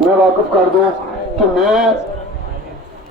میں واقف کر دوں کہ میں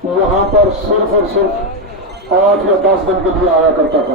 یہاں پر صرف اور صرف 8 یا 10 دن کے لیے آیا کرتا تھا.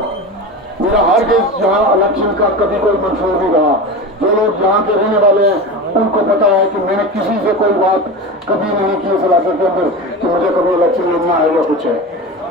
میرا ہرگز یہاں الیکشن کا کبھی کوئی منشور نہیں رہا. جو لوگ یہاں کے رہنے والے ہیں ان کو پتا ہے کہ میں نے کسی سے کوئی بات کبھی نہیں کی اس علاقے کے اندر کہ مجھے کبھی الیکشن لڑنا ہے یا کچھ ہے.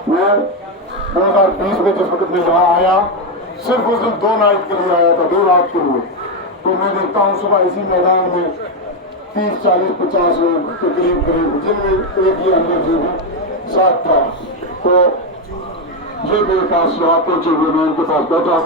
میں 2020 میں جس وقت میں یہاں آیا صرف اس دن 2 نائٹ کے لیے آیا تھا, 2 رات کے لیے. تو میں دیکھتا ہوں صبح اسی میدان میں 30, 40, 50 لوگ کے قریب جن میں ایک یہ اندر جو بھی ساتھ تھا. تو یہ میرے پاس یہاں پہنچے ہوئے میں ان کے پاس بیٹھا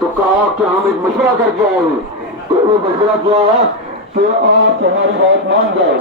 تو کہا کہ ہم ایک مشورہ کر کے آئے ہیں. تو وہ مشورہ کیا ہے کہ آپ ہماری بات مان جائے.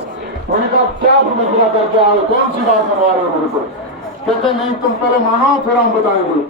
میں نے کہا کیا مشورہ کر کے آئے, کون سی بات منوا رہے ہو میرے کو؟ کہتے نہیں تم پہلے مانو پھر ہم بتائیں گے.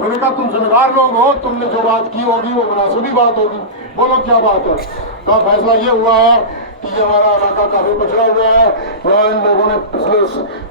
میں نے کہا تم ذمہ دار لوگ ہو, تم نے جو بات کی ہوگی وہ مناسبی بات ہوگی, بولو کیا بات ہے. تو فیصلہ یہ ہوا ہے کہ یہ ہمارا علاقہ کافی پچھڑا ہوا ہے. یہاں ان لوگوں نے پچھلے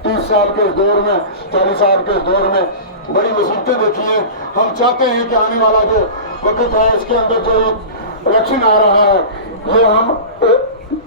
30 سال کے اس دور میں, 40 سال کے اس دور میں بڑی مصیبتیں دیکھی ہیں. ہم چاہتے ہیں کہ آنے والا جو وقت ہے اس کے اندر جو الیکشن آ رہا ہے, یہ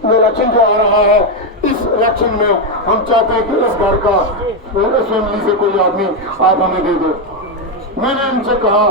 الیکشن جو آ رہا ہے اس الیکشن میں ہم چاہتے ہیں کہ اس گھر کا, اس فیملی سے کوئی آدمی آپ ہمیں دے دو. میں نے ان سے کہا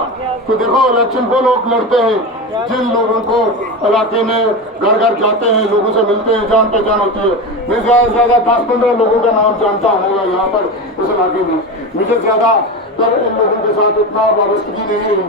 کہ دیکھو الیکشن وہ لوگ لڑتے ہیں جن لوگوں کو علاقے میں گھر گھر جاتے ہیں, لوگوں سے ملتے ہیں, جان پہچان ہوتی ہے. میں زیادہ سے زیادہ 10-15 لوگوں کا نام جانتا ہوں یہاں پر اس علاقے میں. مجھے زیادہ تر ان لوگوں کے ساتھ اتنا وابستگی نہیں رہی.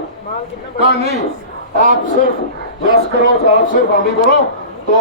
کہا نہیں آپ صرف یس کرو, آپ صرف ہم بھی کرو تو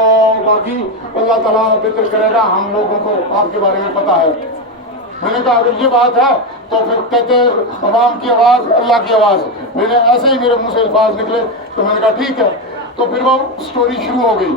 باقی اللہ تعالیٰ بہتر کرے گا, ہم لوگوں کو آپ کے بارے میں پتا ہے. میں نے کہا اگر یہ بات ہے تو پھر کہتے عوام کی آواز اللہ کی آواز. میں نے ایسے ہی میرے منہ سے الفاظ نکلے تو میں نے کہا ٹھیک ہے. تو پھر وہ سٹوری شروع ہو گئی.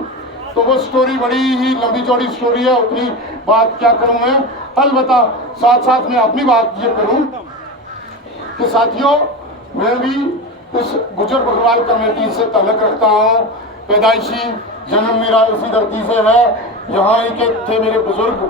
تو وہ سٹوری بڑی ہی لمبی چوڑی سٹوری ہے, اتنی بات کیا کروں میں. البتہ ساتھ ساتھ میں اپنی بات یہ کروں کہ ساتھیوں میں بھی اس گجر بکروال کمیٹی سے تعلق رکھتا ہوں. پیدائشی جنم میرا اسی دھرتی سے ہے, یہاں ہی کے تھے میرے بزرگ,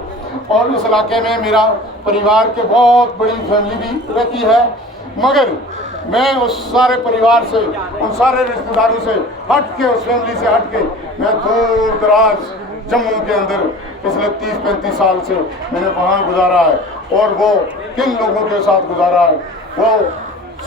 اور اس علاقے میں میرا پریوار کے بہت بڑی فیملی بھی رہتی ہے. مگر میں اس سارے پریوار سے, ان سارے رشتہ داروں سے ہٹ کے, اس فیملی سے ہٹ کے میں دور دراز جموں کے اندر پچھلے 30-35 سال سے میں نے وہاں گزارا ہے. اور وہ کن لوگوں کے ساتھ گزارا ہے, وہ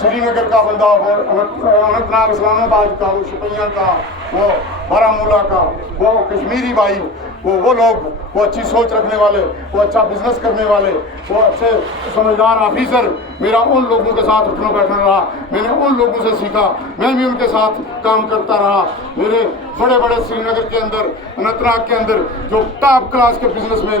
سری نگر کا بندہ, وہ اننت ناگ اسلام آباد کا, وہ شپیاں کا, وہ بارہمولہ کا, وہ کشمیری بھائی, وہ لوگ, وہ اچھی سوچ رکھنے والے, وہ اچھا بزنس کرنے والے, وہ اچھے سمجھدار آفیسر. میرا ان لوگوں کے ساتھ اٹھنا بیٹھنا رہا. میں نے ان لوگوں سے سیکھا, میں بھی ان کے ساتھ کام کرتا رہا. میرے بڑے بڑے سری نگر کے اندر, اننت ناگ کے اندر جو ٹاپ کلاس کے بزنس مین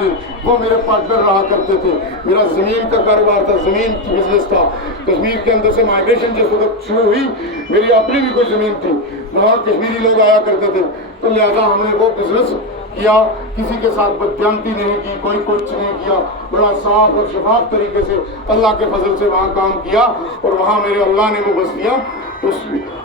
ہیں وہ میرے پارٹنر رہا کرتے تھے. میرا زمین کا کاروبار تھا, زمین کی بزنس تھا. کشمیر کے اندر سے مائگریشن جس وقت شروع ہوئی, میری اپنی بھی کوئی زمین تھی, وہاں کشمیری لوگ آیا کرتے تھے. تو لہٰذا ہم نے وہ بزنس کیا, کسی کے ساتھ بددیانتی نہیں کی, کوئی کچھ نہیں کیا. بڑا صاف اور شفاف طریقے سے اللہ کے فضل سے وہاں کام کیا. اور وہاں میرے اللہ نے وہ بستیاں اس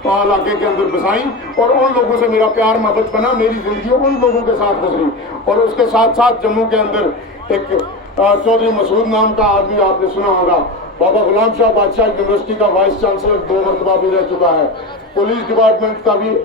علاقے کے اندر بسائیں, اور ان لوگوں سے میرا پیار محبت بنا. میری زندگی ان لوگوں کے ساتھ گزری. اور اس کے ساتھ ساتھ جموں کے اندر ایک چودھری مسعود نام کا آدمی آپ نے سنا ہوگا, بابا غلام شاہ بادشاہ یونیورسٹی کا وائس چانسلر 2 مرتبہ بھی رہ چکا ہے. پولیس ڈپارٹمنٹ کا بھی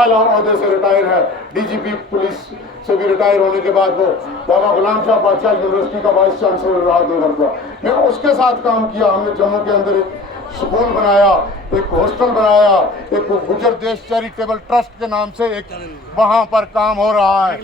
اعلیٰ عہدے سے ریٹائر ہے, ڈی جی پی پولیس سے بھی ریٹائر ہونے کے بعد وہ بابا غلام شاہ بادشاہ یونیورسٹی کا وائس چانسلر رہا 2 مرتبہ. میں اس کے ساتھ کام کیا. ہم نے جموں کے اندر ایک سکول بنایا, ایک ہاسٹل بنایا, ایک گجر دیش چیریٹیبل ٹرسٹ کے نام سے ایک وہاں پر کام ہو رہا ہے.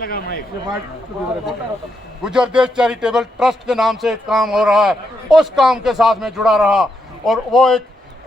گجر دیش چیریٹیبل ٹرسٹ کے نام سے ایک کام ہو رہا ہے. اس کام کے ساتھ میں جڑا رہا, اور وہ ایک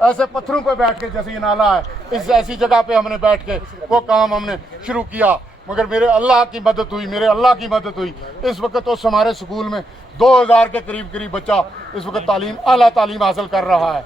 ایسے پتھروں پہ بیٹھ کے, جیسے یہ نالا ہے, اس ایسی جگہ پہ ہم نے بیٹھ کے وہ کام ہم نے شروع کیا. مگر میرے اللہ کی مدد ہوئی, میرے اللہ کی مدد ہوئی. اس وقت اس ہمارے سکول میں 2000 کے قریب بچہ اس وقت اعلیٰ تعلیم حاصل کر رہا ہے.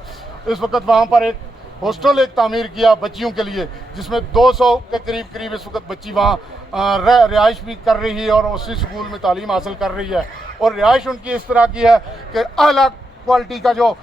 اس وقت وہاں پر ایک ہاسٹل ایک تعمیر کیا بچیوں کے لیے, جس میں 200 کے قریب اس وقت بچی وہاں رہائش بھی کر رہی ہے اور اسی سکول میں تعلیم حاصل کر رہی ہے. اور رہائش ان کی اس طرح کی ہے کہ اعلیٰ کوالٹی کا جو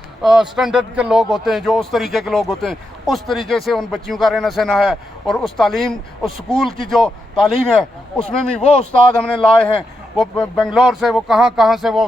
سٹینڈرڈ کے لوگ ہوتے ہیں, جو اس طریقے کے لوگ ہوتے ہیں, اس طریقے سے ان بچیوں کا رہنا سہنا ہے. اور اس تعلیم, اس سکول کی جو تعلیم ہے اس میں بھی وہ استاد ہم نے لائے ہیں, وہ بنگلور سے, وہ کہاں سے وہ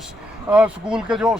سکول کے جو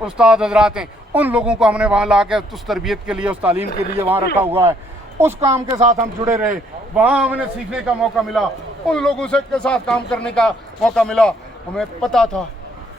استاد حضرات ہیں ان لوگوں کو ہم نے وہاں لا کے اس تربیت کے لیے, اس تعلیم کے لیے وہاں رکھا ہوا ہے. اس کام کے ساتھ ہم جڑے رہے, وہاں ہمیں سیکھنے کا موقع ملا. उन लोगों से के साथ काम करने का मौका मिला। हमें पता था,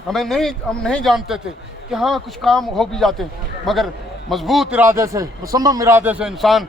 हम नहीं जानते थे कि हाँ कुछ काम हो भी जाते, मगर मजबूत इरादे से, मुसम्मम इरादे से इंसान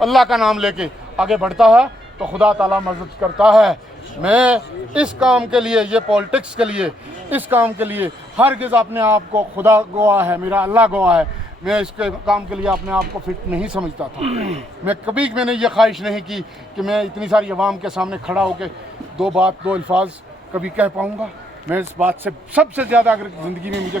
अल्लाह का नाम लेके आगे बढ़ता है तो खुदा ताला मदद करता है। मैं इस काम के लिए, ये पॉलिटिक्स के लिए, इस काम के लिए हरगिज़ अपने आप को, खुदा गवाह है, मेरा अल्लाह गवाह है, मैं इसके काम के लिए अपने आप को फिट नहीं समझता था। मैंने ये ख्वाहिश नहीं की कि मैं इतनी सारी आवाम के सामने खड़ा होकर दो अल्फाज कभी कह पाऊँगा। मैं इस बात से सबसे ज़्यादा अगर ज़िंदगी में मुझे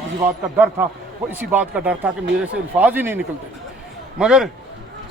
किसी बात का डर था, वो इसी बात का डर था कि मेरे से अल्फाज ही नहीं निकलते थे। मगर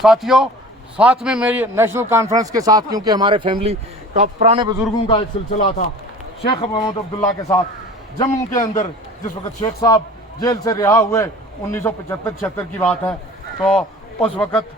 साथियों, साथ में मेरी नेशनल कॉन्फ्रेंस के साथ, क्योंकि हमारे फैमिली का पुराने बुज़ुर्गों का एक सिलसिला था, शेख मोहम्मद अब्दुल्ला के साथ जम्मू के अंदर जिस वक्त शेख साहब जेल से रिहा हुए, 1975-76 की बात है, तो उस वक्त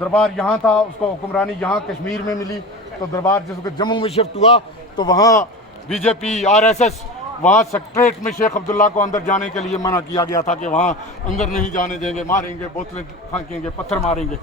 दरबार यहाँ था, उसको हुक्मरानी यहाँ कश्मीर में मिली। तो दरबार जिस वक्त जम्मू में शिफ्ट हुआ तो वहाँ बीजेपी, आरएसएस, वहाँ सेक्रेटरीट में शेख अब्दुल्ला को अंदर जाने के लिए मना किया गया था कि वहाँ अंदर नहीं जाने देंगे, मारेंगे, बोतलें फेंकेंगे, पत्थर मारेंगे।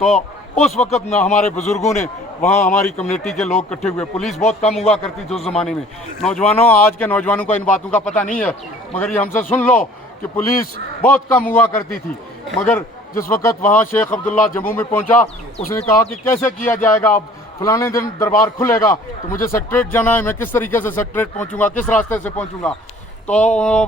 तो उस वक्त में हमारे बुज़ुर्गों ने, वहाँ हमारी कम्युनिटी के लोग इकट्ठे हुए। पुलिस बहुत कम हुआ करती थी उस ज़माने में। नौजवानों, आज के नौजवानों को इन बातों का पता नहीं है, मगर ये हमसे सुन लो कि पुलिस बहुत कम हुआ करती थी। मगर जिस वक्त वहाँ शेख अब्दुल्ला जम्मू में पहुँचा, उसने कहा कि कैसे किया जाएगा, अब फलाने दिन दरबार खुलेगा तो मुझे सेक्रेटरीट जाना है, मैं किस तरीके से सेक्रेटरीट पहुँचूँगा, किस रास्ते से पहुँचूँगा। तो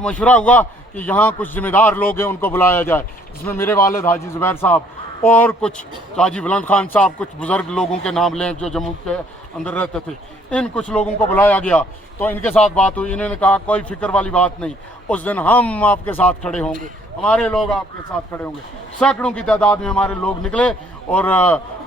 मशवरा हुआ कि यहाँ कुछ ज़िम्मेदार लोग हैं, उनको बुलाया जाए, जिसमें मेरे वालिद हाजी ज़ुबैर साहब और कुछ हाजी बुलंद खान साहब, कुछ बुज़ुर्ग लोगों के नाम लें जो जम्मू के अंदर रहते थे। इन कुछ लोगों को बुलाया गया तो इनके साथ बात हुई। इन्होंने कहा कोई फ़िक्र वाली बात नहीं, उस दिन हम आपके साथ खड़े होंगे, हमारे लोग आपके साथ खड़े होंगे। सैकड़ों की तादाद में हमारे लोग निकले और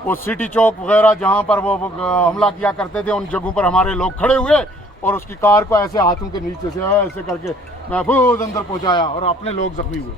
वो सिटी चौक वगैरह जहाँ पर वो हमला किया करते थे, उन जगहों पर हमारे लोग खड़े हुए और उसकी कार को ऐसे हाथों के नीचे से ऐसे करके महफूज अंदर पहुँचाया और अपने लोग ज़ख्मी हुए।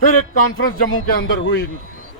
फिर एक कॉन्फ्रेंस जम्मू के अंदर हुई,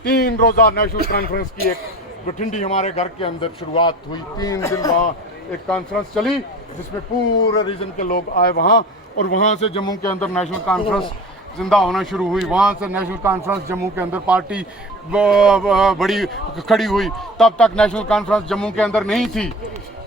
3 रोज़ा नेशनल कॉन्फ्रेंस की एक बठिंडी हमारे घर के अंदर शुरुआत हुई। 3 दिन वहाँ एक कॉन्फ्रेंस चली जिसमें पूरे रीजन के लोग आए वहाँ, और वहाँ से जम्मू के अंदर नेशनल कॉन्फ्रेंस जिंदा होना शुरू हुई। वहाँ से नेशनल कॉन्फ्रेंस जम्मू के अंदर पार्टी बड़ी खड़ी हुई। तब तक नेशनल कॉन्फ्रेंस जम्मू के अंदर नहीं थी।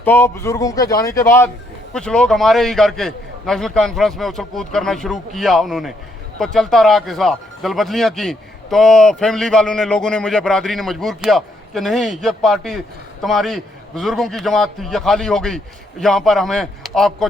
तो बुज़ुर्गों के जाने के बाद कुछ लोग हमारे ही घर के नेशनल कॉन्फ्रेंस में उछल कूद करना शुरू किया उन्होंने, तो चलता रहा किस्सा, दलबदलियाँ की। तो फैमिली वालों ने, लोगों ने, मुझे बरादरी ने मजबूर किया कि नहीं, ये पार्टी तुम्हारी बुज़ुर्गों की जमात थी, ये खाली हो गई, यहाँ पर हमें आपको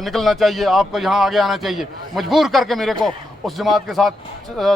निकलना चाहिए, आपको यहाँ आगे आना चाहिए। मजबूर करके मेरे को उस जमात के साथ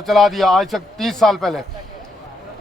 चला दिया, आज से 30 साल पहले।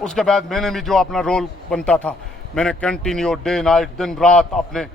उसके बाद मैंने भी जो अपना रोल बनता था, मैंने कंटिन्यू डे नाइट, दिन रात अपने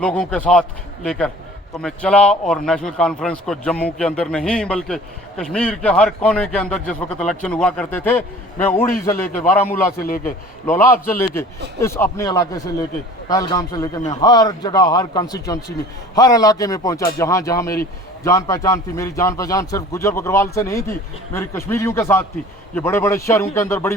लोगों के साथ लेकर तो मैं चला, और नेशनल कॉन्फ्रेंस को जम्मू के अंदर नहीं बल्कि कश्मीर के हर कोने के अंदर, जिस वक्त इलेक्शन हुआ करते थे, मैं उड़ी से लेके, बारामूला से लेके, लोलाब से लेके, इस अपने इलाके से लेके, पहलगाम से लेके, मैं हर जगह, हर कॉन्स्टिट्यूंसी में, हर इलाके में पहुंचा जहां जहां मेरी जान पहचान थी। मेरी जान पहचान सिर्फ गुजर बकरवाल से नहीं थी, मेरी कश्मीरियों के साथ थी। ये बड़े बड़े शहरों के अंदर बड़ी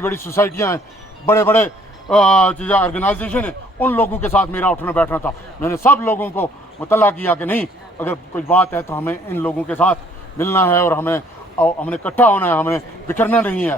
बड़ी सोसाइटियाँ हैं, बड़े बड़े चीज़ें, ऑर्गेनाइजेशन है, उन लोगों के साथ मेरा उठना बैठना था। मैंने सब लोगों को मुतल्ला किया कि नहीं, अगर कुछ बात है तो हमें इन लोगों के साथ मिलना है और हमने इकट्ठा होना है, हमें बिखरना नहीं है।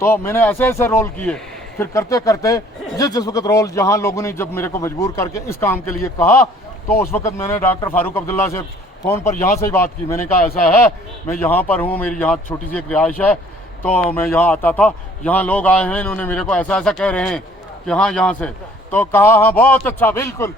तो मैंने ऐसे ऐसे रोल किए। फिर करते करते जिस वक्त रोल, जहाँ लोगों ने जब मेरे को मजबूर करके इस काम के लिए कहा, तो उस वक्त मैंने डॉक्टर फारूक अब्दुल्ला से फ़ोन पर यहाँ से ही बात की। मैंने कहा ऐसा है, मैं यहाँ पर हूँ, मेरी यहाँ छोटी सी एक रिहाइश है, तो मैं यहाँ आता था, यहाँ लोग आए हैं, इन्होंने मेरे को ऐसा ऐसा कह रहे हैं कि हाँ यहाँ से। तो कहा हाँ बहुत अच्छा, बिल्कुल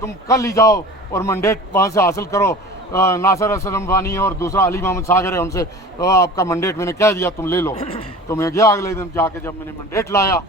तुम कल ही जाओ और मैंडेट वहाँ से हासिल करो। नासिर असलम वानी और दूसरा अली मोहम्मद सागर है, उनसे तो आपका मैंडेट मैंने कह दिया, तुम ले लो। तो मैं गया अगले दिन जाके, जब मैंने मैंडेट लाया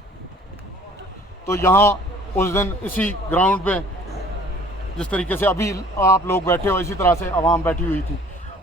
तो यहाँ उस दिन इसी ग्राउंड पे जिस तरीके से अभी आप लोग बैठे हो, इसी तरह से आवाम बैठी हुई थी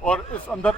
और इस अंदर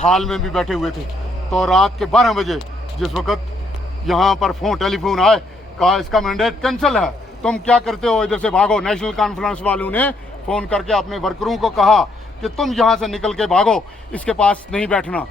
हाल में भी बैठे हुए थे। तो रात के 12 बजे जिस वक्त यहाँ पर टेलीफोन आए, कहा इसका मैंडेट कैंसिल है, तुम क्या करते हो, इधर से भागो। नेशनल कॉन्फ्रेंस वालों ने फ़ोन करके अपने वर्करों को कहा कि तुम यहाँ से निकल के भागो, इसके पास नहीं बैठना।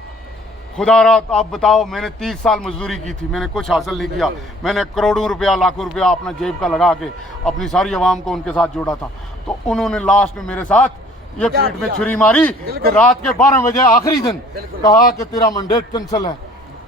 खुदा रात आप बताओ, मैंने 30 साल मजदूरी की थी, मैंने कुछ हासिल नहीं किया। मैंने करोड़ों रुपया, लाखों रुपया अपना जेब का लगा के अपनी सारी आवाम को उनके साथ जोड़ा था। तो उन्होंने लास्ट में मेरे साथ ये पीठ में छुरी मारी कि रात के 12 बजे आखिरी दिन कहा कि तेरा मैंडेट कैंसिल है।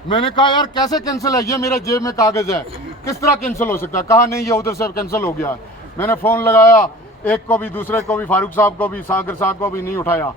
मैंने कहा यार कैसे कैंसिल है, ये मेरे जेब में कागज़ है, किस तरह कैंसिल हो सकता है। कहा नहीं, ये उधर से कैंसिल हो गया है। میں نے فون لگایا ایک کو بھی, دوسرے کو بھی, فاروق صاحب کو بھی, ساگر صاحب کو بھی نہیں اٹھایا.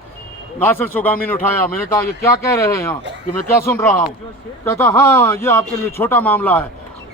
ناصر سوگامی نے اٹھایا. میں نے کہا یہ کیا کہہ رہے ہیں یہاں کہ میں کیا سن رہا ہوں؟ کہتا ہاں یہ آپ کے لیے چھوٹا معاملہ ہے,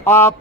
آپ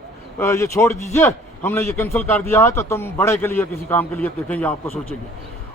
یہ چھوڑ دیجئے, ہم نے یہ کینسل کر دیا ہے, تو تم بڑے کے لیے کسی کام کے لیے دیکھیں گے, آپ کو سوچیں گے.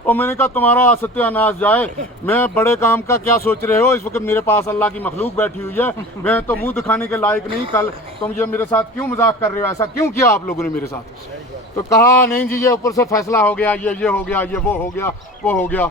اور میں نے کہا تمہارا ستیہ ناش جائے, میں بڑے کام کا کیا سوچ رہے ہو؟ اس وقت میرے پاس اللہ کی مخلوق بیٹھی ہوئی ہے, میں تو منہ دکھانے کے لائق نہیں. کل تم یہ میرے ساتھ کیوں مذاق کر رہے ہو؟ ایسا کیوں کیا آپ لوگوں نے میرے ساتھ؟ تو کہا نہیں جی یہ اوپر سے فیصلہ ہو گیا, یہ ہو گیا, یہ وہ ہو گیا, وہ ہو گیا.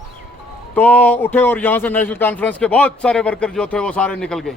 تو اٹھے اور یہاں سے نیشنل کانفرنس کے بہت سارے ورکر جو تھے وہ سارے نکل گئے.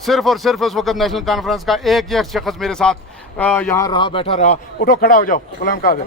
صرف اور صرف اس وقت نیشنل کانفرنس کا ایک یہ شخص میرے ساتھ یہاں رہا, بیٹھا رہا. اٹھو کھڑا ہو جاؤ. غلام قادر,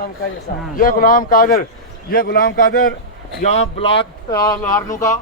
یہ غلام قادر یہاں بلاک لارنو کا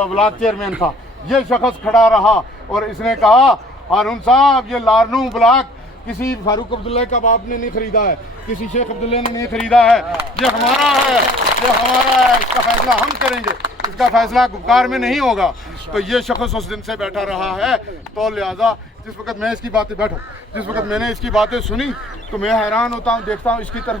بلاک چیئرمین تھا. یہ شخص کھڑا رہا اور اس نے کہا ہارون صاحب یہ لارنو بلاک کسی فاروق عبداللہ کا باپ نے نہیں خریدا ہے, کسی شیخ عبداللہ نے نہیں خریدا ہے, یہ ہمارا ہے, یہ ہمارا ہے, اس کا فیصلہ ہم کریں گے, اس کا فیصلہ گفتار میں نہیں ہوگا. تو یہ شخص اس دن سے بیٹھا رہا ہے. تو لہٰذا جس وقت میں اس کی باتیں جس وقت میں نے اس کی باتیں سنی تو میں حیران ہوتا ہوں, دیکھتا ہوں اس کی طرف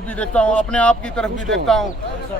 بھی دیکھتا ہوں, اپنے آپ کی طرف بھی دیکھتا ہوں,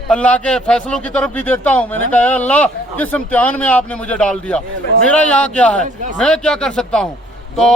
اللہ کے فیصلوں کی طرف بھی دیکھتا ہوں. میں نے کہا اے اللہ کس امتحان میں آپ نے مجھے ڈال دیا, میرا یہاں کیا ہے, میں کیا کر سکتا ہوں. تو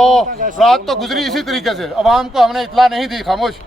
رات تو گزری اسی طریقے سے. عوام کو ہم نے اطلاع نہیں دی, خاموش,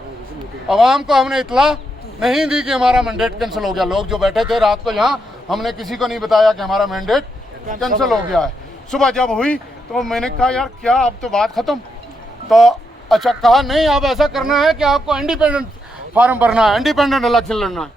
عوام کو ہم نے اطلاع نہیں دی کہ ہمارا مینڈیٹ کینسل ہو گیا. لوگ جو بیٹھے تھے رات کو یہاں, ہم نے کسی کو نہیں بتایا کہ ہمارا مینڈیٹ کینسل ہو گیا ہے. صبح جب ہوئی تو میں نے کہا یار کیا اب تو بات ختم. تو اچھا کہا نہیں اب ایسا کرنا ہے کہ آپ کو انڈیپینڈنٹ فارم بھرنا ہے, انڈیپینڈنٹ الیکشن لڑنا ہے.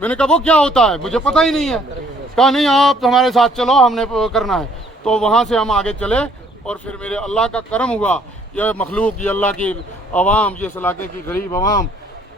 میں نے کہا وہ کیا ہوتا ہے, مجھے پتہ ہی نہیں ہے. کہا نہیں آپ ہمارے ساتھ چلو, ہم نے کرنا ہے. تو وہاں سے ہم آگے چلے اور پھر میرے اللہ کا کرم ہوا, یہ مخلوق, یہ اللہ کی عوام, یہ اس علاقے کی غریب عوام,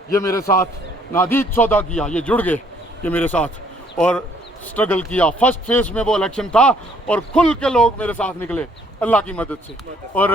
یہ میرے ساتھ نادید سودا کیا, یہ جڑ گئے یہ میرے ساتھ اور سٹرگل کیا. فرسٹ فیز میں وہ الیکشن تھا اور کھل کے لوگ میرے ساتھ نکلے اللہ کی مدد سے, اور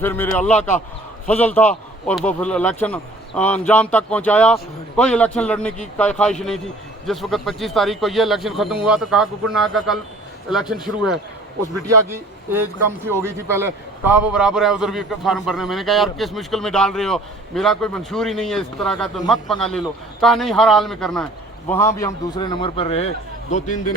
پھر میرے اللہ کا فضل تھا اور وہ پھر الیکشن انجام تک پہنچایا. کوئی الیکشن لڑنے کی خواہش نہیں تھی. جس وقت 25 تاریخ کو یہ الیکشن ختم ہوا تو کہا ککڑناگ کا کل الیکشن شروع ہے. اس بٹیا کی ایج کم تھی, ہو گئی تھی پہلے, کہا وہ برابر ہے ادھر بھی فارم بھرنے. میں نے کہا یار کس مشکل میں ڈال رہے ہو, میرا کوئی منشور ہی نہیں ہے اس طرح کا, تو مت پنگا لے لو. کہا نہیں ہر حال میں کرنا ہے. وہاں بھی ہم دوسرے نمبر پر رہے, 2-3 دن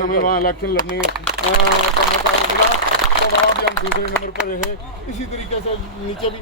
ہمیں وہاں الیکشن لڑنے کرنے کا ملا, تو وہاں بھی ہم دوسرے نمبر پر رہے. اسی طریقے سے نیچے بھی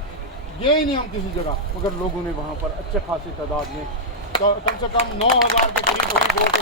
گئے ہی نہیں ہم کسی جگہ, مگر لوگوں نے وہاں پر اچھے خاصی تعداد میں کم سے کم 9000 کے قریب ووٹ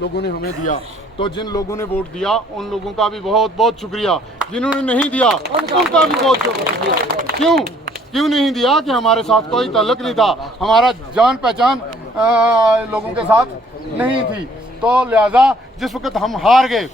لوگوں نے ہمیں دیا. تو جن لوگوں نے ووٹ دیا ان لوگوں کا بھی بہت بہت شکریہ, جنہوں نے نہیں دیا ان کا بھی بہت شکریہ. کیوں نہیں دیا کہ ہمارے ساتھ کوئی تعلق نہیں تھا, ہمارا جان پہچان لوگوں کے ساتھ نہیں تھی. تو لہذا جس وقت ہم ہار گئے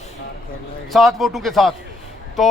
7 ووٹوں کے ساتھ, تو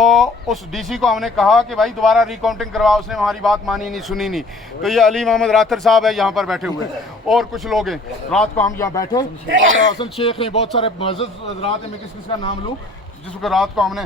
اس ڈی سی کو ہم نے کہا کہ بھائی دوبارہ ری کاؤنٹنگ کروا. اس نے ہماری بات مانی نہیں, سنی نہیں. تو یہ علی محمد راتر صاحب ہے یہاں پر بیٹھے ہوئے اور کچھ لوگ ہیں. رات کو ہم یہاں بیٹھے اور اصل شیخ ہیں, بہت سارے معزز حضرات ہیں, میں کس کا نام لوں. جس وقت رات کو ہم نے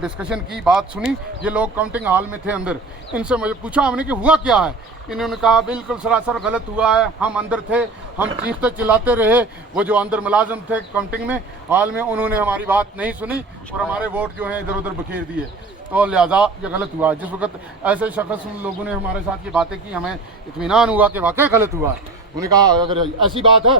ڈسکشن کی, بات سنی, یہ لوگ کاؤنٹنگ ہال میں تھے اندر. ان سے مجھے پوچھا ہم نے کہ ہوا کیا ہے. انہوں نے کہا بالکل سراسر غلط ہوا ہے, ہم اندر تھے, ہم چیختے چلاتے رہے. وہ جو اندر ملازم تھے کاؤنٹنگ میں ہال میں, انہوں نے ہماری بات نہیں سنی اور ہمارے ووٹ جو ہیں ادھر ادھر بکھیر دیے. تو لہٰذا یہ غلط ہوا. جس وقت ایسے شخص لوگوں نے ہمارے ساتھ یہ باتیں کی, ہمیں اطمینان ہوا کہ واقعی غلط ہوا. انہوں نے کہا اگر ایسی بات ہے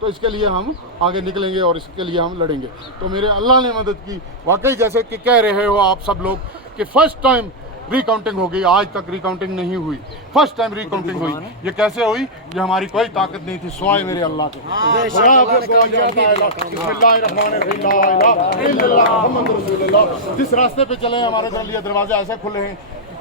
تو اس کے لیے ہم آگے نکلیں گے اور اس کے لیے ہم لڑیں گے. تو میرے اللہ نے مدد کی. واقعی جیسے کہ کہہ رہے ہو آپ سب لوگ کہ فرسٹ ٹائم ری کاؤنٹنگ ہو گئی, آج تک ری کاؤنٹنگ نہیں ہوئی, فرسٹ ٹائم ری کاؤنٹنگ ہوئی. یہ کیسے ہوئی؟ یہ ہماری کوئی طاقت نہیں تھی سوائے میرے اللہ کے. بسم اللہ الرحمن الرحیم, لا الہ الا اللہ محمد رسول اللہ. جس راستے پہ چلے ہمارے گھر لیے دروازے ایسے کھلے ہیں,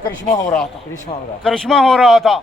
کرشمہ ہو رہا تھا, کرشمہ ہو رہا تھا.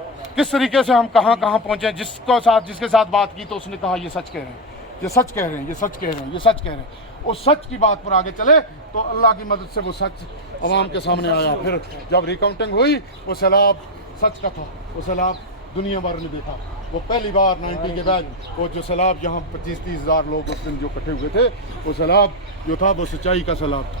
کس طریقے سے ہم کہاں کہاں پہنچے. جس کے ساتھ بات کی تو اس نے کہا یہ سچ کہہ رہے ہیں, یہ سچ کہہ رہے ہیں, یہ سچ کہہ رہے ہیں, یہ سچ کہہ رہے ہیں. اس سچ کی بات پر آگے چلے تو اللہ کی مدد سے وہ سچ عوام کے سامنے آیا. پھر جب ریکاؤنٹنگ ہوئی وہ سیلاب سچ کا تھا, وہ سیلاب دنیا بھر نے دیکھا. وہ پہلی بار 90 کے بعد وہ جو سیلاب یہاں 25-30 ہزار لوگ اس دن جو اکٹھے ہوئے تھے, وہ سیلاب جو تھا وہ سچائی کا سیلاب تھا.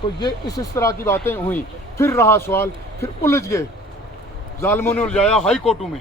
تو یہ اس طرح کی باتیں ہوئیں. پھر رہا سوال, پھر الجھ گئے. ظالموں نے الجھایا ہائی کورٹوں میں.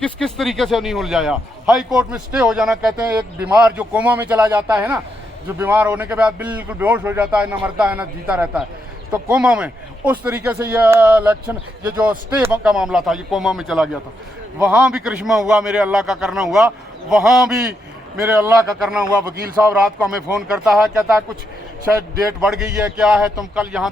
کس طریقے سے نہیں الجھایا. ہائی کورٹ میں سٹے ہو جانا. کہتے ہیں ایک بیمار جو کوما میں چلا جاتا ہے نا, جو بیمار ہونے کے بعد بالکل بے ہوش ہو جاتا ہے, نہ مرتا ہے نہ جیتا رہتا ہے, तो कोमा में उस तरीके से ये इलेक्शन, ये जो स्टे का मामला था, ये कोमा में चला गया था। वहाँ भी करिश्मा हुआ, मेरे अल्लाह का करना हुआ, वहाँ भी मेरे अल्लाह का करना हुआ। वकील साहब रात को हमें फ़ोन करता है, कहता है कुछ शायद डेट बढ़ गई है, क्या है, तुम कल यहाँ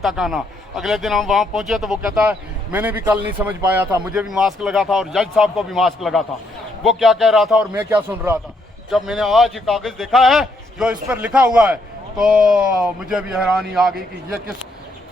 तक आना। अगले दिन हम वहाँ पहुँचे तो वो कहता है मैंने भी कल नहीं समझ पाया था, मुझे भी मास्क लगा था और जज साहब को भी मास्क लगा था, वो क्या कह रहा था और मैं क्या सुन रहा था। जब मैंने आज ये कागज़ देखा है जो इस पर लिखा हुआ है तो मुझे भी हैरानी आ गई कि ये किस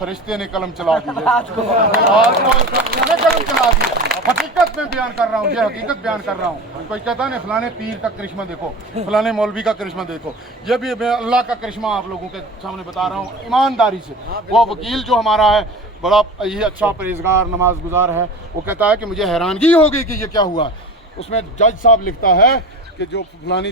फरिश्ते ने कलम चला दी है और कलम चला दी है। हकीकत में बयान कर रहा हूँ, ये हकीकत बयान कर रहा हूँ। कोई कहता है फलाने पीर का करिश्मा देखो, फलाने मौलवी का करिश्मा देखो, ये भी मैं अल्लाह का करिश्मा आप लोगों के सामने बता रहा हूँ ईमानदारी से। वो वकील जो हमारा है बड़ा ही अच्छा परहेजगार नमाज गुजार है, वो कहता है कि मुझे हैरानगी हो गई कि ये क्या हुआ। उसमें जज साहब लिखता है कि जो फलानी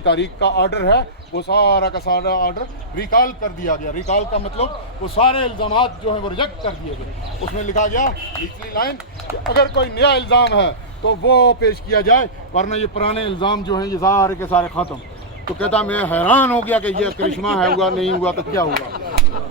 तारीख का ऑर्डर है वो सारा का सारा ऑर्डर रिकॉल कर दिया गया। रिकॉल का मतलब वो सारे इल्ज़ामात जो हैं वो रिजेक्ट कर दिए गए। उसमें लिखा गया निचली लाइन कि अगर कोई नया इल्ज़ाम है तो वो पेश किया जाए, वरना ये पुराने इल्ज़ाम जो हैं ये सारे के सारे ख़त्म। तो कहता मैं हैरान हो गया कि ये करिश्मा है, हुआ नहीं हुआ तो क्या हुआ।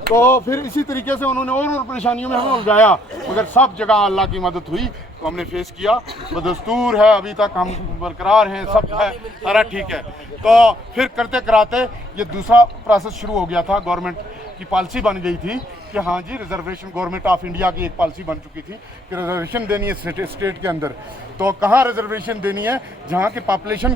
तो फिर इसी तरीके से उन्होंने और परेशानियों में हमें उलझाया, मगर सब जगह अल्लाह की मदद हुई तो हमने फेस किया। वो दस्तूर है, अभी तक हम बरकरार हैं, सब है, सारा ठीक है। तो फिर करते कराते ये दूसरा प्रोसेस शुरू हो गया था। गवर्नमेंट की पॉलिसी बन गई थी कि हाँ जी रिजर्वेशन, गवर्नमेंट ऑफ इंडिया की एक पॉलिसी बन चुकी थी कि रिजर्वेशन देनी है स्टेट के अंदर। तो कहाँ रिजर्वेशन देनी है, जहाँ की पॉपुलेशन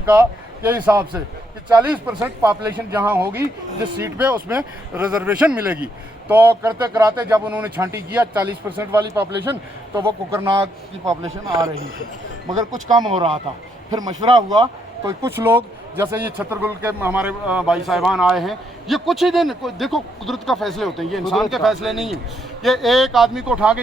का के हिसाब से कि 40% पॉपुलेशन जहाँ होगी जिस सीट पे उसमें रिजर्वेशन मिलेगी। तो करते कराते जब उन्होंने छांटी किया 40% वाली पॉपुलेशन, तो वो कुकरनाग की पॉपुलेशन आ रही थी, मगर कुछ कम हो रहा था। फिर मशवरा हुआ तो कुछ लोग जैसे ये छतरगुल के हमारे भाई साहिबान आए हैं, ये कुछ ही दिन, देखो कुदरत का फैसले होते हैं, ये इंसान के फैसले नहीं है। ये एक आदमी को उठा के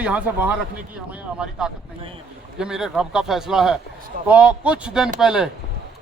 यहाँ से वहाँ रखने की हमारी ताकत नहीं है, ये मेरे रब का फैसला है। तो कुछ दिन पहले,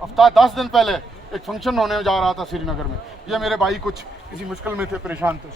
हफ्ता 10 दिन पहले एक फंक्शन होने जा रहा था श्रीनगर में। ये मेरे भाई कुछ किसी मुश्किल में थे, परेशान थे,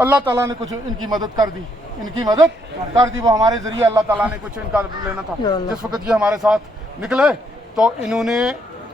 अल्लाह ताला ने कुछ इनकी मदद कर दी, वो हमारे ज़रिए अल्लाह ताला ने कुछ इनका लेना था। जिस वक्त ये हमारे साथ निकले तो इन्होंने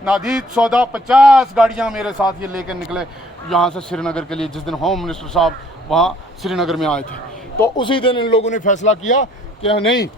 नादीद सौदा 50 गाड़ियाँ मेरे साथ ये लेकर निकले यहाँ से श्रीनगर के लिए, जिस दिन होम मिनिस्टर साहब वहाँ श्रीनगर में आए थे। तो उसी दिन इन लोगों ने फैसला किया कि नहीं,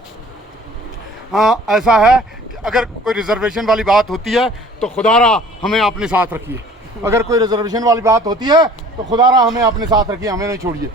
हाँ ऐसा है कि अगर कोई रिजर्वेशन वाली बात होती है तो खुदारा हमें अपने साथ रखिए, अगर कोई रिजर्वेशन वाली बात होती है तो खुदारा हमें अपने साथ रखिए, हमें नहीं छोड़िए।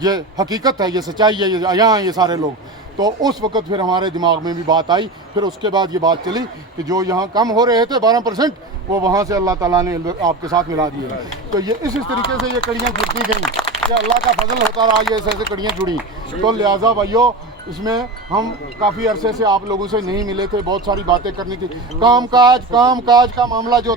ये हकीकत है, ये सच्चाई है, ये यहाँ ये सारे लोग। तो उस वक्त फिर हमारे दिमाग में भी बात आई। फिर उसके बाद ये बात चली कि जो यहाँ कम हो रहे थे 12%, वो वहाँ से अल्लाह ताला ने आपके साथ मिला दिए। तो ये इस तरीके से ये कड़ियाँ जुड़ती गई, ये अल्लाह का फजल होता रहा, ये ऐसे ऐसे कड़ियाँ जुड़ी। तो लिहाजा भाइयों इसमें हम काफ़ी अरसे से आप लोगों से नहीं मिले थे, बहुत सारी बातें करनी थी। काम काज का मामला जो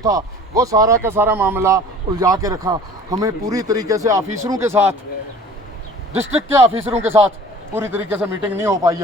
था वो सारा का सारा मामला उलझा के रखा। हमें पूरी तरीके से ऑफिसरों के साथ, डिस्ट्रिक्ट के ऑफिसरों के साथ पूरी तरीके से मीटिंग नहीं हो पाई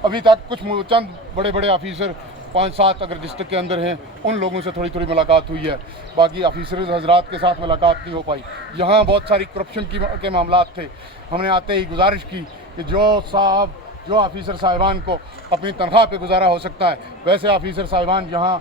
अभी तक कुछ चंद बड़े बड़े ऑफिसर 5-7 अगर डिस्ट्रिक्ट के अंदर हैं उन लोगों से थोड़ी मुलाकात हुई है, बाकी ऑफिसर हजरात के साथ मुलाकात नहीं हो पाई। यहाँ बहुत सारी करप्शन के मामला थे। हमने आते ही गुजारिश की कि जो ऑफिसर साहिबान को अपनी तनख्वाह पे गुजारा हो सकता है वैसे ऑफिसर साहिबान यहाँ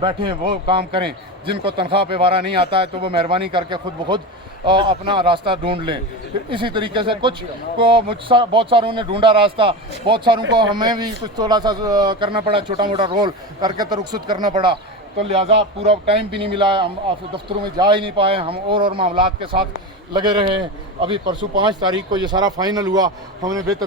बैठे हैं वो काम करें। जिनको तनख्वाह पे वारा नहीं आता है तो वो मेहरबानी करके खुद ब खुद अपना रास्ता ढूंढ लें। फिर इसी तरीके से कुछ को बहुत सारों ने ढूंढा रास्ता, बहुत सारों को हमें भी कुछ थोड़ा सा करना पड़ा, छोटा मोटा रोल करके तो रुखसत करना पड़ा। तो लिहाजा पूरा टाइम भी नहीं मिला, हम दफ्तरों में जा ही नहीं पाए, हम और मामलात के साथ लगे रहे हैं। अभी परसों 5 तारीख को ये सारा फाइनल हुआ। हमने बेहतर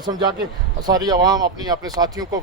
समझा कि सारी आवाम अपने साथियों को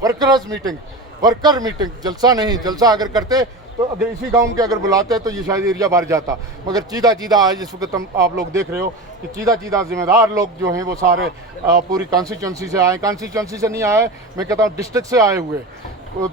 वर्कर मीटिंग जलसा नहीं, जलसा अगर करते तो अगर इसी गांव के अगर बुलाते तो ये शायद एरिया भर जाता, मगर चीदा आज इस वक्त आप लोग देख रहे हो कि चीदा जिम्मेदार लोग जो हैं वो सारे पूरी कॉन्स्टिट्यूंसी से आए, कॉन्स्टिट्यूंसी से नहीं आए, मैं कहता हूँ डिस्ट्रिक्ट से आए हुए।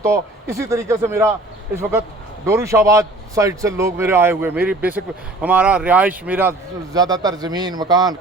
तो इसी तरीके से मेरा इस वक्त डोरूशाबाद साइड से लोग मेरे आए हुए, मेरी बेसिक हमारा रिहाइश, मेरा ज़्यादातर ज़मीन मकान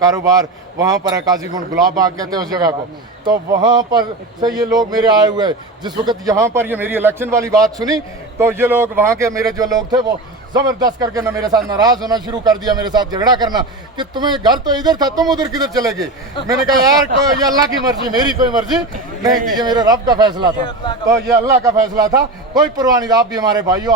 कारोबार वहाँ पर है, काजीगुंड गुलाब बाग कहते हैं उस जगह को। तो वहाँ पर से ये लोग मेरे आए हुए। जिस वक्त यहाँ पर ये मेरी इलेक्शन वाली बात सुनी तो ये लोग वहाँ के मेरे जो लोग थे वो ज़बरदस्त करके ना मेरे साथ नाराज़ होना शुरू कर दिया, मेरे साथ झगड़ा करना कि तुम्हें घर तो इधर था, तुम उधर किधर चले गए। मैंने कहा यार ये अल्लाह की मर्जी, मेरी कोई मर्जी नहीं थी, ये मेरे रब का फैसला था। तो ये अल्लाह का फैसला था, कोई परवाह नहीं। आप भी हमारे भाइयों,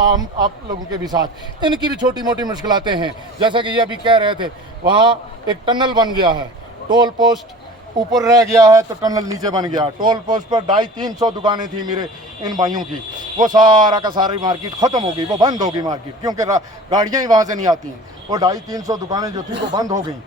हम आप लोगों के भी साथ, इनकी भी छोटी मोटी मुश्किलातें हैं। जैसा कि ये अभी कह रहे थे, वहाँ एक टनल बन गया है, टोल पोस्ट ऊपर रह गया है तो टनल नीचे बन गया। टोल पोस्ट पर 250-300 दुकानें थी मेरे इन भाइयों की, वो सारा का सारी मार्केट ख़त्म हो गई, वो बंद हो गई मार्केट, क्योंकि गाड़ियाँ ही वहाँ से नहीं आती हैं। वो 250-300 दुकानें जो थी वो बंद हो गई।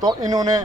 तो इन्होंने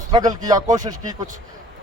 स्ट्रगल किया, कोशिश की, कुछ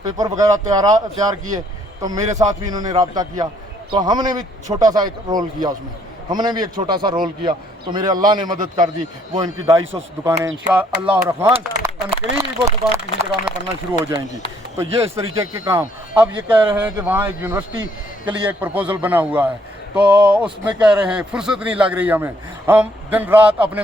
पेपर वगैरह तैयार किए, तो मेरे साथ भी इन्होंने रब्ता किया, तो हमने भी छोटा सा एक रोल किया उसमें, हमने भी एक छोटा सा रोल किया, तो मेरे अल्लाह ने मदद कर दी। वो इनकी 250 दुकानें इंशाअल्लाह रहमान करीब वो दुकान किसी जगह में बनना शुरू हो जाएंगी। तो ये इस तरीके के काम। अब ये कह रहे हैं कि वहाँ एक यूनिवर्सिटी के लिए एक प्रपोज़ल बना हुआ है, तो उसमें कह रहे हैं फुर्सत नहीं लग रही हमें, हम दिन रात अपने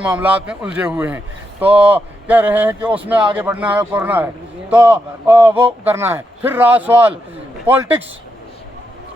मामलात में उलझे हुए हैं, तो कह रहे हैं कि उसमें आगे बढ़ना है, करना है, तो वो करना है। फिर रहा सवाल पॉलिटिक्स।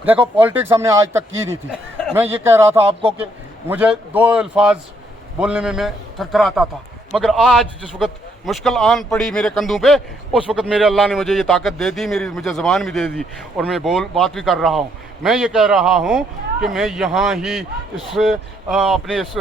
देखो पॉलिटिक्स हमने आज तक की नहीं थी। मैं ये कह रहा था आपको कि मुझे 2 अल्फाज बोलने में मैं थरथराता था, मगर आज जिस वक्त मुश्किल आन पड़ी मेरे कंधों पे, उस वक्त मेरे अल्लाह ने मुझे ये ताकत दे दी, मुझे ज़बान भी दे दी, और मैं बात भी कर रहा हूँ। मैं ये कह रहा हूँ कि मैं यहाँ ही अपने इस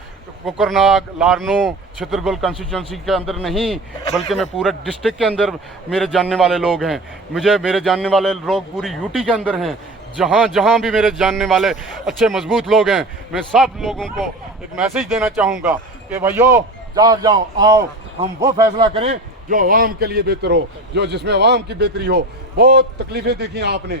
कुकरनाग, लारनू, छितरगुल कंस्टिट्यूंसी के अंदर नहीं, बल्कि मैं पूरे डिस्ट्रिक्ट के अंदर मेरे जानने वाले लोग हैं, मेरे जानने वाले लोग पूरी यूटी के अंदर हैं। जहाँ जहाँ भी मेरे जानने वाले अच्छे मजबूत लोग हैं, मैं सब लोगों को एक मैसेज देना चाहूँगा कि भाइयों जाग जाओ, आओ हम वो फैसला करें जो आवाम के लिए बेहतर हो, जिसमें आवाम की बेहतरी हो। बहुत तकलीफ़ें देखी हैं आपने,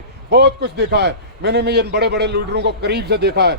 बहुत कुछ देखा है, मैंने इन बड़े बड़े लीडरों को करीब से देखा है।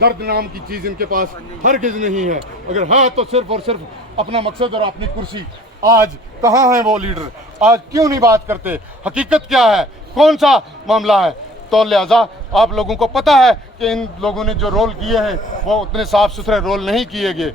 दर्द नाम की चीज़ इनके पास हरगिज़ नहीं है, अगर है तो सिर्फ और सिर्फ अपना मकसद और अपनी कुर्सी। आज कहाँ हैं वो लीडर? आज क्यों नहीं बात करते? हकीकत क्या है? कौन सा मामला है? तो लिहाजा आप लोगों को पता है कि इन लोगों ने जो रोल किए हैं वो उतने साफ़ सुथरे रोल नहीं किए गए।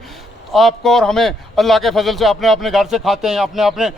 आपको और हमें अल्लाह के फजल से अपने अपने घर से खाते हैं, अपने अपने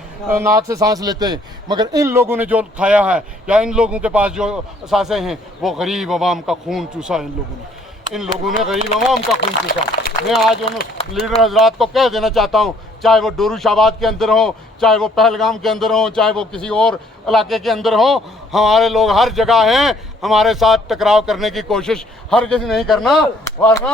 नाक से सांस लेते हैं, मगर इन लोगों ने जो खाया है या इन लोगों के पास जो सांसें हैं वो गरीब आवाम का खून चूसा है। इन लोगों ने गरीब आवाम का खून चूसा। मैं आज उन लीडर हजरात को कह देना चाहता हूँ, चाहे वो डोरू शाबाद के अंदर हो, चाहे वो पहलगाम के अंदर हो, चाहे वो किसी और इलाके के अंदर हो, हमारे लोग हर जगह हैं। हमारे साथ टकराव करने की कोशिश हर किसी नहीं करना, वरना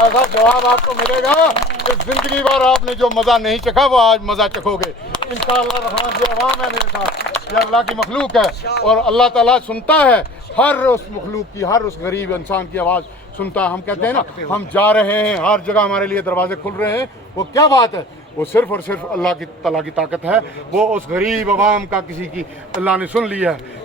ऐसा जवाब आपको मिलेगा कि ज़िंदगी भर आपने जो मज़ा नहीं चखा वो आज मज़ा चखोगे इंशाअल्लाह रहमान। जो अवाम है मेरे साथ, ये अल्लाह की मखलूक है, और अल्लाह ताला सुनता है हर उस मखलूक की, हर उस गरीब इंसान की आवाज़ सुनता है। हम कहते हैं ना, हम जा रहे हैं, हर जगह हमारे लिए दरवाजे खुल रहे हैं, वो क्या बात है? वो सिर्फ़ और सिर्फ अल्लाह की ताला की ताकत है। वो उस गरीब आवाम का किसी की अल्लाह ने सुन लिया है,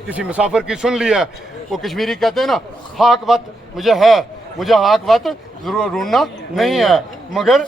किसी मुसाफिर की सुन लिया है। वो कश्मीरी कहते हैं ना, हाक वत मुझे है, मुझे हाक वत ढूंढना नहीं है, मगर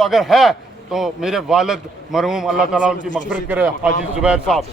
अगर है तो मेरे वालिद मरहूम अल्लाह ताला उनकी मग़फ़िरत करे, हाजी ज़ुबैर साहब,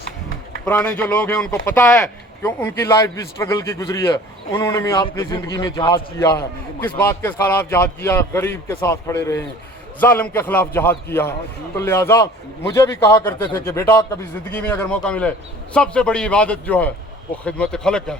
पुराने जो लोग हैं उनको पता है कि उनकी लाइफ भी स्ट्रगल की गुजरी है। उन्होंने भी अपनी ज़िंदगी में जहाद किया है। किस बात के खिलाफ जहाद किया? गरीब के साथ खड़े रहे हैं, जालिम के ख़िलाफ़ जहाद किया है। तो लिहाजा मुझे भी कहा करते थे कि बेटा कभी ज़िंदगी में अगर मौका मिले, सबसे बड़ी इबादत जो है वो खिदमत खलक है,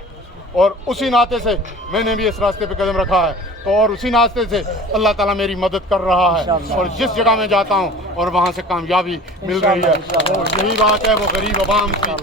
और उसी नाते से मैंने भी इस रास्ते पे कदम रखा है, तो और उसी नाते से अल्लाह ताला मेरी मदद कर रहा है, और जिस जगह मैं जाता हूँ और वहाँ से कामयाबी मिल रही है। और यही बात है, वो गरीब आवाम की,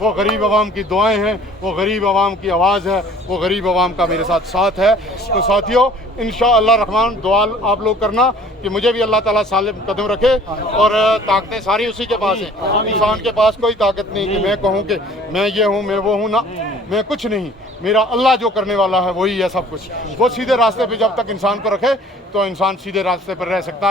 वो गरीब आवाम की दुआएं हैं, वो गरीब आवाम की आवाज़ है, वो गरीब आवाम का मेरे साथ है। तो साथियों, इंशाअल्लाह रहमान दुआ आप लोग करना कि मुझे भी अल्लाह ताला सालिम कदम रखे, और ताकतें सारी उसी के पास हैं। इंसान के पास कोई ताकत नहीं कि मैं कहूँ कि मैं ये हूँ, मैं वो हूँ, ना, मैं कुछ नहीं। मेरा अल्लाह जो करने वाला है वही है सब कुछ। वो सीधे रास्ते पे जब तक इंसान को रखे तो इंसान सीधे रास्ते पर रह सकता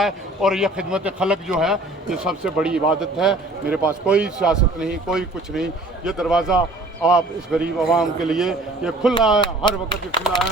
है। और ये खिदमत खलक जो है ये सबसे बड़ी इबादत है। मेरे पास कोई सियासत नहीं, कोई कुछ नहीं। ये दरवाज़ा आप इस गरीब आवाम के लिए ये खुला है, हर वक्त ये खुला है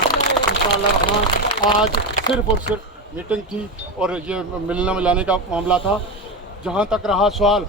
इंशाअल्लाह रहमान। आज सिर्फ़ और सिर्फ मीटिंग थी और ये मिलना मिलाने का मामला था। जहाँ तक रहा सवाल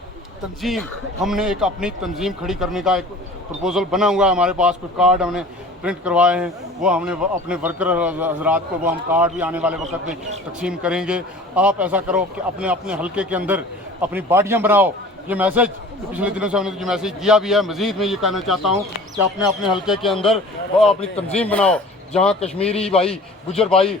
तंजीम, हमने एक अपनी तंजीम खड़ी करने का एक प्रपोज़ल बना हुआ है। हमारे पास कुछ कार्ड हमने प्रिंट करवाए हैं, वो हमने अपने वर्कर हजरात को वो हम कार्ड भी आने वाले वक्त में तकसीम करेंगे। आप ऐसा करो कि अपने अपने हलके के अंदर अपनी बाडियाँ बनाओ। ये मैसेज पिछले दिनों से हमने जो मैसेज दिया भी है, मज़ीद मैं ये कहना चाहता हूँ कि अपने अपने हलके के अंदर वो अपनी तंजीम बनाओ। जहाँ कश्मीरी भाई, गुजर भाई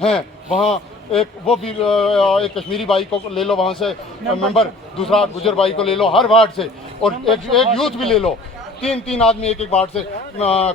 हैं, वहाँ एक वो भी एक कश्मीरी भाई को ले लो वहाँ से मेंबर, दूसरा गुजर भाई को ले लो हर वार्ड से, और एक यूथ भी ले लो। 3-3 आदमी एक वार्ड से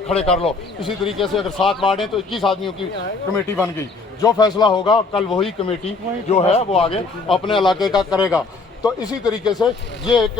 खड़े कर लो। इसी तरीके से अगर 7 वार्ड हैं तो 21 आदमियों की कमेटी बन गई। जो फैसला होगा कल वही कमेटी जो है वो आगे अपने इलाके का करेगा। तो इसी तरीके से ये एक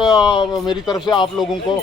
मेरी तरफ से आप लोगों को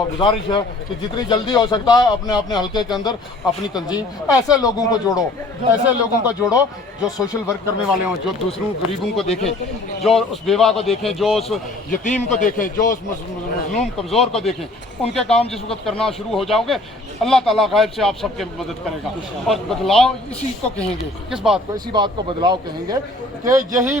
गुजारिश है कि जितनी जल्दी हो सकता है अपने अपने हलके के अंदर अपनी तंजीम ऐसे लोगों को जोड़ो, ऐसे लोगों को जोड़ो जो सोशल वर्क करने वाले हों, जो दूसरों गरीबों को देखें, जो उस बेवा को देखें, जो उस यतीम को देखें, जो उस मजलूम कमज़ोर को देखें। उनके काम जिस वक्त करना शुरू हो जाओगे अल्लाह ताला गायब से आप सबके मदद करेगा। और बदलाव इसी को कहेंगे, किस बात को, इसी बात को बदलाव कहेंगे कि यही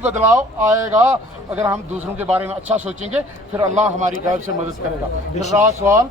बदलाव आएगा अगर हम दूसरों के बारे में अच्छा सोचेंगे, फिर अल्लाह हमारी गायब से मदद करेगा। फिर रहा सवाल,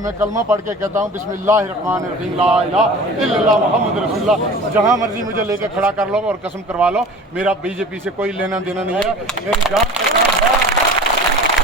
मैं कलमा पढ़ के कहता हूँ बिस्मिल्लाहिर्रहमानिर्रहीम ला इलाहा इल्लल्लाह मुहम्मद रसूलुल्लाह। जहाँ मर्जी मुझे लेके खड़ा कर लो और कसम करवा लो, मेरा बीजेपी से कोई लेना देना नहीं है। मेरी जान पहचान है,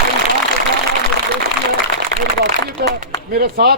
मेरी जान पहचान है, मेरी दोस्ती है, मेरी बातचीत है। मेरे साथ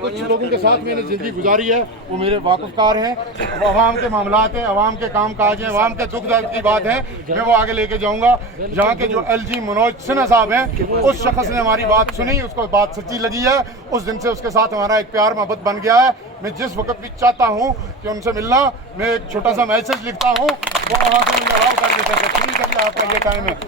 कुछ लोगों के साथ मैंने ज़िंदगी गुजारी है, वो मेरे वाक़फ़कार हैं। अवाम के मामलात हैं, अवाम के काम काज हैं, अवाम के दुख दर्द की बात है, मैं वो आगे लेके जाऊंगा। यहाँ के जो LG मनोज सिन्हा साहब हैं, उस शख्स ने हमारी बात सुनी, उसको बात सच्ची लगी है, उस दिन से उसके साथ हमारा एक प्यार मोहब्बत बन गया है। मैं जिस वक्त भी चाहता हूँ कि उनसे मिलना, मैं एक छोटा सा मैसेज लिखता हूँ, वो वहाँ से मुझे अलाउ कर देते हैं, ठीक है आपका ये टाइम है,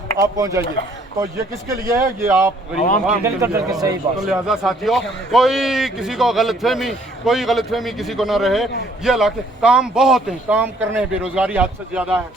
आप पहुँच जाइए। तो ये किसके लिए है? ये आप तो लिहाजा साथियों, कोई किसी को गलतफहमी किसी को न रहे। ये इलाके काम बहुत है, काम करने हैं, बेरोजगारी हद से ज़्यादा है,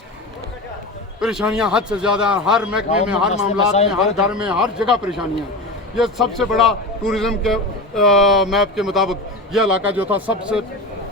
परेशानियां हद से ज़्यादा है, हर महकमे में, हर मामलात में, हर घर में, हर जगह परेशानियां हैं। ये सबसे बड़ा टूरिज़्म के मैप के मुताबिक ये इलाका जो था सबसे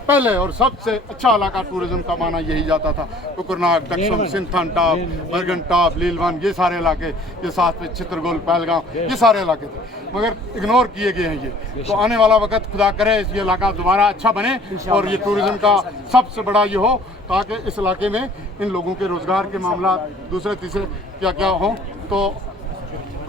पहले और सबसे अच्छा इलाका टूरिज़्म का माना यही जाता था। कुकरनाग, दक्षिण, सिंथन टॉप, बरगन टॉप, लीलवन, ये सारे इलाके, ये साथ में चित्रगुल, पहलगांव, ये सारे इलाके थे, मगर इग्नोर किए गए हैं ये। तो आने वाला वक्त खुदा करे ये इलाका दोबारा अच्छा बने और ये टूरिज़्म का सबसे बड़ा ये हो, ताकि इस इलाके में इन लोगों के रोज़गार के मामला दूसरे तीसरे क्या क्या हों। तो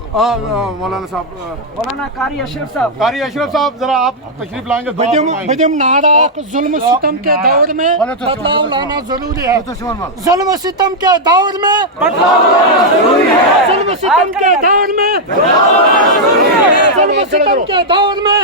मौलाना साहब, मौलाना कारी अशरफ साहब जरा आप तशरीफ लाएंगे। बजम नारा जुल्म सितम के दौर में बदलाव लाना जरूरी है। जुल्म सितम के दौर में बदलाव लाना जरूरी है। जुल्म सितम के दौर में जुल्म सितम के दौर में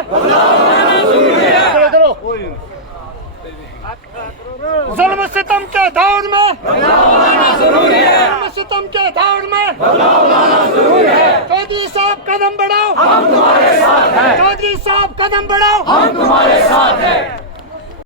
जुल्म सितम के दौर में जुल्म सितम के दौर में चौधरी साहब कदम बढ़ाओ, हम तुम्हारे साथ हैं। चौधरी साहब कदम बढ़ाओ, हम तुम्हारे साथ हैं।